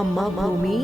అమ్మా భూమి,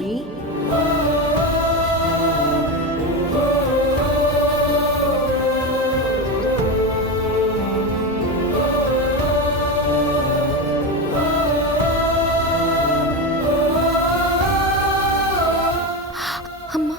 అమ్మా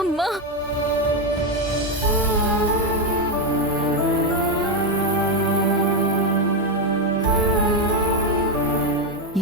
అమ్మా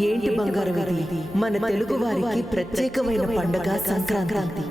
ఏంటి బంగారం ఇది? మన తెలుగు వారికి ప్రత్యేకమైన పండగ సంక్రాంతి.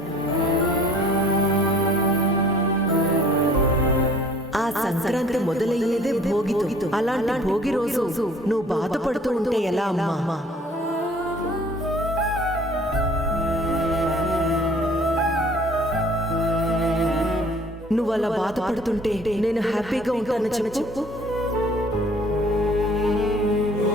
ఆ సంక్రాంతి మొదలయ్యేదే భోగితో. అలాంటి భోగి రోజు నువ్వు బాధపడుతూ ఉంటే ఎలా అమ్మా? నువ్వు అలా బాధపడుతుంటే నేను హ్యాపీగా ఉంటాను చెప్పు.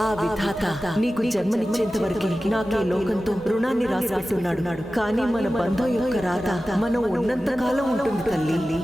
ఆ విధాత నీకు జన్మనిచ్చేంత వరకు నాకు ఈ లోకంతో రుణాన్ని రాసిపెట్టున్నాడు. కానీ మన బంధం యొక్క రాత మనం ఉన్నంత కాలం ఉంటుంది తల్లి.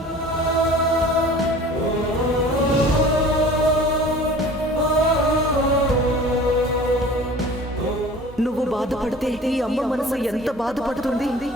నువ్వు బాధపడితే ఈ అమ్మ మనసు ఎంత బాధపడుతుంది.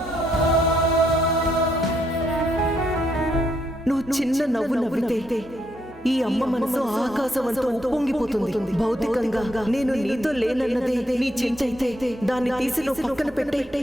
నువ్వు చిన్న నవ్వు నవ్వితే ఈ అమ్మ మనసు ఆకాశమంతా ఉప్పొంగిపోతుంది. భౌతికంగా నేను నీతో లేనన్నదే నీ చింత అయితే దాన్ని తీసి నువ్వు పక్కన పెట్టే.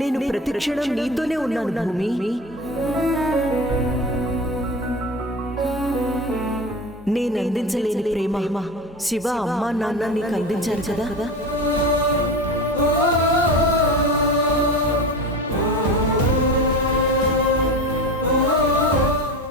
నేను ప్రతి క్షణం నీతోనే ఉన్నాను భూమి. నేను అందించలేని ప్రేమ శివ అమ్మ నాన్న నీకు అందించారు కదా.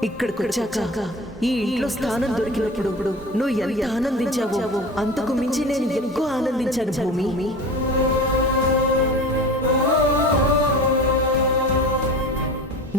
ఇక్కడికి వచ్చాక ఈ ఇంట్లో స్థానం దొరికినప్పుడు నువ్వు ఎంత ఆనందించావో అంతకు మించి నేను ఎక్కువ ఆనందించాను భూమి.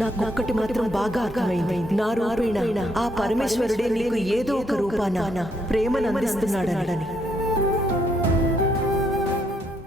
నాకు ఒక్కటి మాత్రం బాగా అర్థమైంది. నా రూపేణ ఆ పరమేశ్వరుడే నీకు ఏదో ఒక రూపాన ప్రేమను అందిస్తున్నాడని.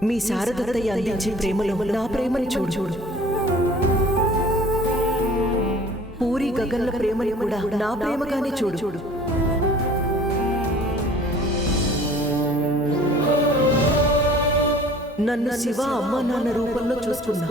మీ శారదత్తయ్య అందించే ప్రేమలో నా ప్రేమని చూడు. పూరి గగన్ల ప్రేమని కూడా నా ప్రేమగానే చూడు. నన్ను శివ అమ్మ నాన్న రూపంలో చూసుకున్నా,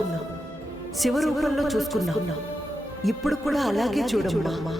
శివ రూపంలో చూసుకున్నా. ఇప్పుడు కూడా అలాగే చూడమ్మా.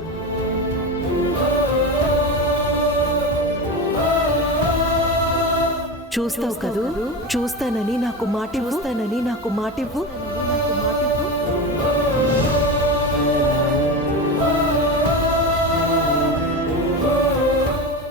చూస్తావు కదూ? చూస్తానని నాకు మాటివ్వు.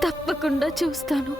తప్పకుండా చూస్తాను.